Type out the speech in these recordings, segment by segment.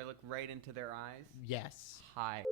I look right into their eyes? Yes. Hi.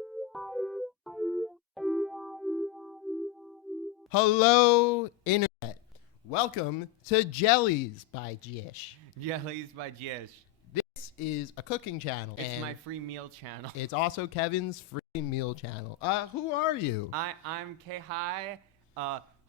Hello, Internet. Welcome to Jellies by Jyesh. Jellies by Jyesh. This is a cooking channel. It's my free meal channel. It's also Kevin's free meal channel. Who are you? I'm K-Hi.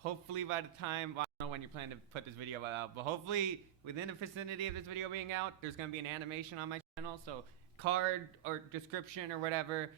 Hopefully by the time, I don't know when you're planning to put this video out, but hopefully within the vicinity of this video being out, there's going to be an animation on my channel. So card or description or whatever.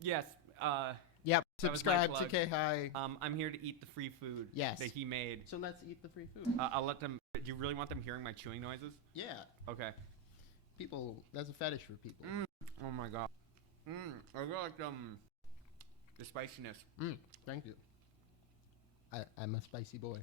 Yes. Yep. Subscribe to K-Hi. I'm here to eat the free food Yes. that he made. So let's eat the free food. I'll let them. Do you really want them hearing my chewing noises? Yeah. Okay. People, that's a fetish for people. Oh my god. I really like the spiciness. Thank you. I'm a spicy boy.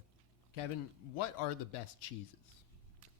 Kevin, what are the best cheeses?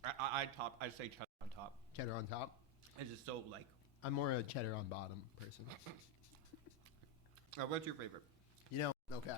I'd say cheddar on top. Cheddar on top? It's just so like. I'm more a cheddar on bottom person. What's your favorite? You know, okay.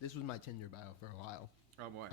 This was my Tinder bio for a while. Oh boy.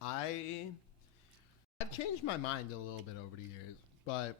I've changed my mind a little bit over the years, but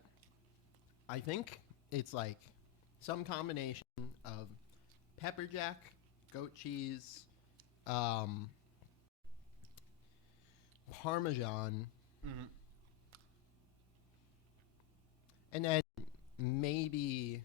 I think it's like some combination of pepper jack, goat cheese, Parmesan, and then maybe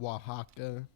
Oaxaca,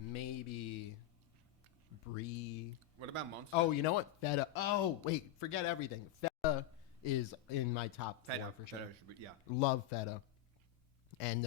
maybe brie. What about Monster? Oh, you know what? Feta. Oh, wait, forget everything. Feta is in my top four for sure. Yeah. Love feta. And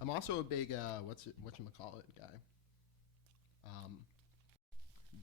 I'm also a big whatchamacallit guy.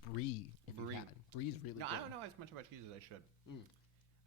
Brie. Brie. Brie's really No, good. I don't know as much about cheese as I should.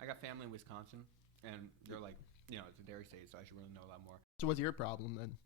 I got family in Wisconsin, and they're like, it's a dairy state, so I should really know a lot more. So what's your problem then?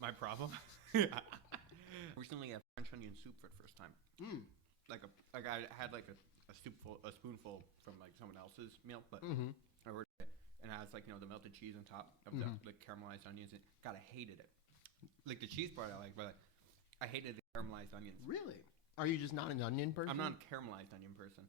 My problem? Recently, I had French onion soup for the first time. I had like a spoonful from like someone else's meal, but I ordered it, and it has like the melted cheese on top of the caramelized onions. And God, I hated it. Like the cheese part I like, but I hated the caramelized onions. Really? Are you just not an onion person? I'm not a caramelized onion person.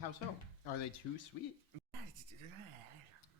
How so? Are they too sweet?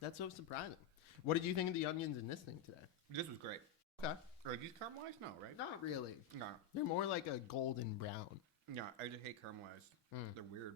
That's so surprising. What did you think of the onions in this thing today? This was great. Okay. Are these caramelized? No, right? Not really. No. They're more like a golden brown. Yeah, I just hate caramelized. They're weird.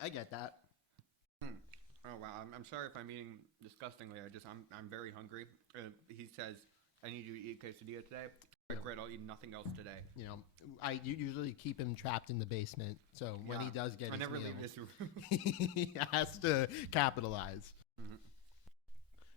I get that. Oh wow, I'm sorry if I'm eating disgustingly. I'm very hungry. He says I need you to eat quesadilla today. Great, I'll eat nothing else today. You usually keep him trapped in the basement, so when he does get his never meal, leave this room. he has to capitalize.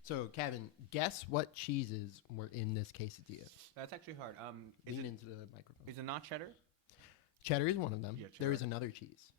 So, Kevin, guess what cheeses were in this quesadilla? That's actually hard. Lean into the microphone. Is it not cheddar? Cheddar is one of them. Yeah, there is another cheese.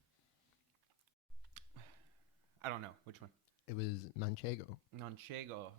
I don't know. Which one? It was manchego. Manchego.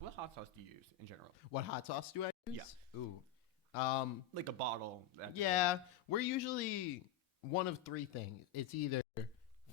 What hot sauce do you use in general? What hot sauce do I use? Yeah. Ooh. Like a bottle. Yeah. We're usually one of three things. It's either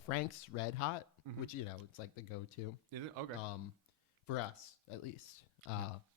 Frank's Red Hot, which, it's like the go-to. Is it? Okay. For us, at least.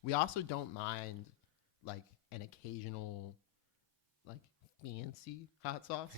We also don't mind, like, an occasional, like, fancy hot sauce.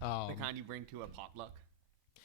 The kind you bring to a potluck?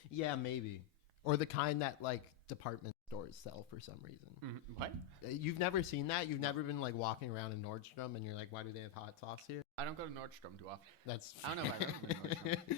Yeah, maybe. Or the kind that, like, department stores sell for some reason. What? You've never seen that? You've never been, like, walking around in Nordstrom and you're like, why do they have hot sauce here? I don't go to Nordstrom too often. That's I don't know if I've ever been to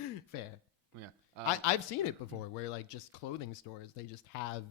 Nordstrom. Fair. Yeah. I've seen it before where, like, just clothing stores, they just have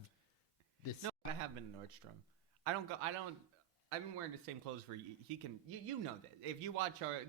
this. No, I have been to Nordstrom. I've been wearing the same clothes for he can you know that. If you watch our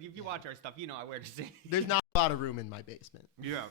stuff, I wear the same. There's not a lot of room in my basement. Yeah.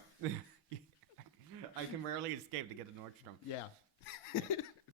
I can rarely escape to get to Nordstrom. Yeah.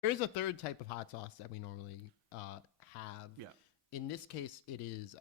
There's a third type of hot sauce that we normally have. Yeah. In this case, it is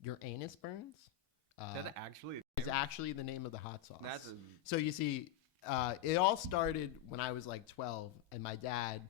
your anus burns. That's actually is actually the name of the hot sauce. That's so you see, it all started when I was like 12, and my dad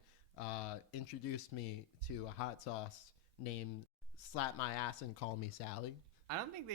introduced me to a hot sauce named Slap My Ass and Call Me Sally. I don't think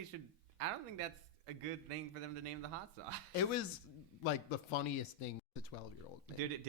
that's a good thing for them to name the hot sauce. It was like the funniest thing to 12-year-old. Did it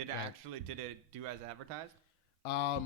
do as advertised? I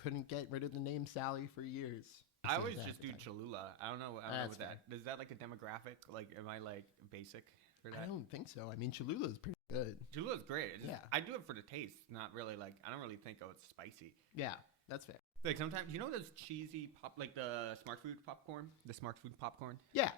couldn't get rid of the name Sally for years. I always just do Cholula. I don't know what that is. That like a demographic? Like, am I like basic for that? I don't think so. I mean, Cholula is pretty good. Cholula's great. It's just, Yeah. I do it for the taste, not really like. I don't really think, oh, it's spicy. Yeah, that's fair. Like sometimes, you know those cheesy pop, like the Smart Food popcorn, the Smart Food popcorn. Yeah.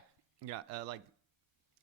Yeah, like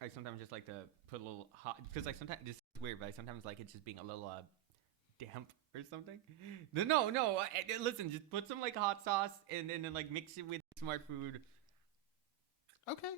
I sometimes just like to put a little hot because like sometimes this is weird, but I sometimes like it just being a little damp or something. No, listen, just put some like hot sauce and then like mix it with Smart Food. Okay.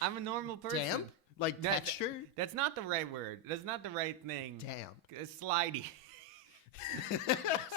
I'm a normal person. Damp? Like texture? That's not the right word. That's not the right thing. Damp. Slidey.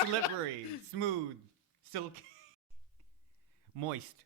Slippery. Smooth. Silky. Moist.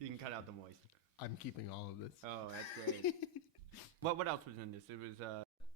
You can cut out the moist. I'm keeping all of this. Oh, that's great. What else was in this? It was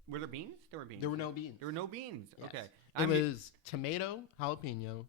were there beans? There were beans. There were no beans. There were no beans. Yes. Okay. It was tomato, jalapeno,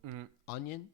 onion,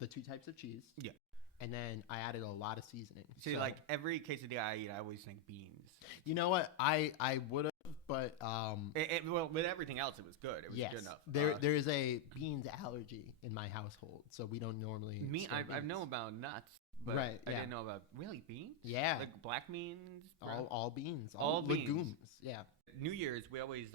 the 2 types of cheese. Yeah. And then I added a lot of seasoning. See, like every quesadilla I eat, I always think beans. You know what? I would have, but well, with everything else, it was good. It was good enough. There is a beans allergy in my household, so we don't normally. I know about nuts, but right, I didn't know about really beans. Yeah, like black beans. All beans. All legumes. Beans. Yeah. New Year's, we always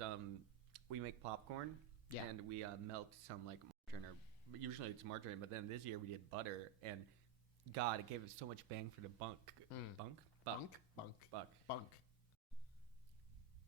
we make popcorn. Yeah. And we melt some like margarine, or usually it's margarine, but then this year we did butter, and God, it gave us so much bang for the buck. Bunk.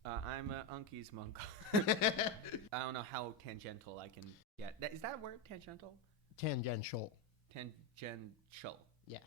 I'm a Unky's monk. I don't know how tangential I can get. Is that a word? Tangential? Tangential. Tangential. Yes.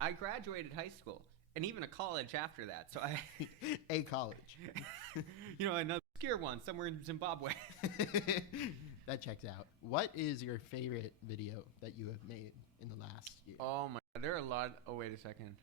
I graduated high school and even a college after that. So I a college. You know, an obscure one somewhere in Zimbabwe. That checks out. What is your favorite video that you have made in the last year? Oh my God, there are a lot. Oh, wait a second.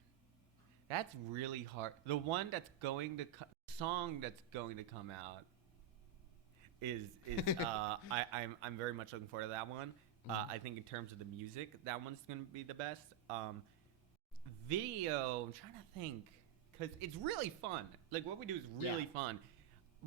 That's really hard. The one that's going to song that's going to come out is I'm very much looking forward to that one. I think in terms of the music, that one's going to be the best. Video, I'm trying to think, because it's really fun. Like what we do is really fun.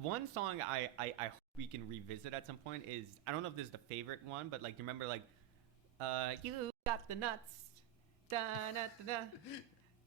One song I hope we can revisit at some point is, I don't know if this is the favorite one, but like you remember like you got the nuts. Da, da, da, da.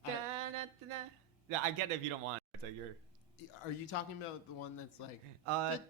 Da, da, da, da. Yeah, I get it if you don't want it. So you're. Are you talking about the one that's like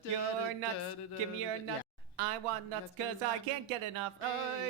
your nuts, give me your nuts. I want nuts because I can't get enough.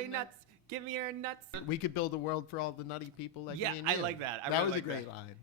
Nuts, give me your nuts. We could build a world for all the nutty people like me and I you. like that. That was a great line.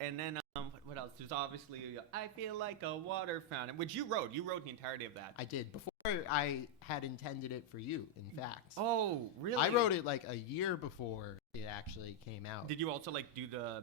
And then what else? There's obviously I feel like a water fountain, which you wrote. You wrote the entirety of that. I did before I had intended it for you. In fact. Oh, really? I wrote it like a year before it actually came out. Did you also like do the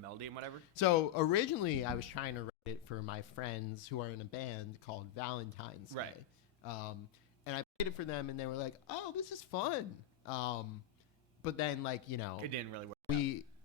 melody and whatever? So originally I was trying to write it for my friends who are in a band called Valentine's Day. And I played it for them and they were like, "Oh, this is fun." But then like, you know, it didn't really work.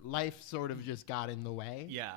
Life sort of just got in the way. Yeah.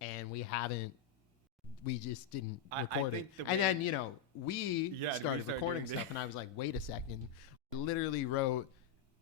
And we just didn't record it. And then, you know, we started recording stuff and I was like, wait a second. I literally wrote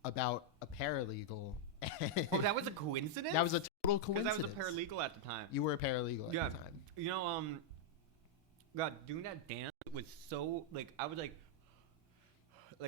about a paralegal. Oh, that was a coincidence? That was a total coincidence. Because I was a paralegal at the time. You were a paralegal at the time. You know, God, doing that dance was so, like, I was like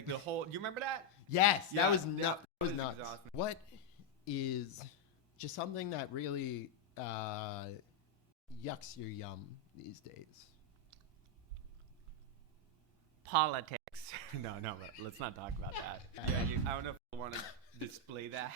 the whole, you remember that? Yes, yeah, that was nuts. Exhausting. What is just something that really yucks your yum these days? Politics. No, let's not talk about that. I don't know if I want to display that.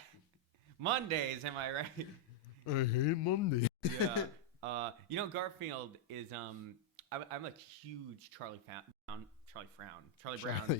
Mondays, am I right? I hate Mondays. Yeah. You know, Garfield is I'm a huge Charlie Brown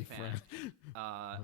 fan.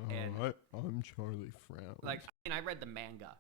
And I'm Charlie Frown. Like, I mean, I read the manga.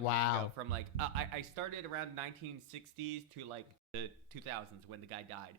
Manga from like I started around 1960s to like the 2000s when the guy died.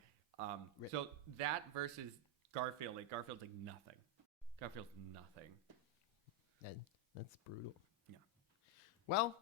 So that versus Garfield, like Garfield's like nothing. Garfield's nothing. That's brutal. Yeah. Well,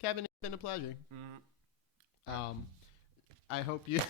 Kevin, it's been a pleasure. I hope you.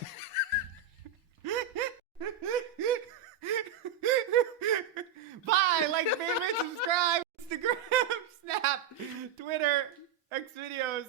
Bye. Like, favorite, subscribe, Instagram, Snap, Twitter, X videos.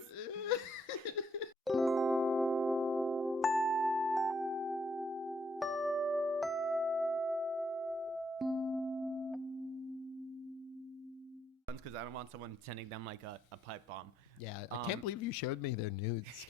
Because I don't want someone sending them like a pipe bomb. Yeah, I can't believe you showed me their nudes.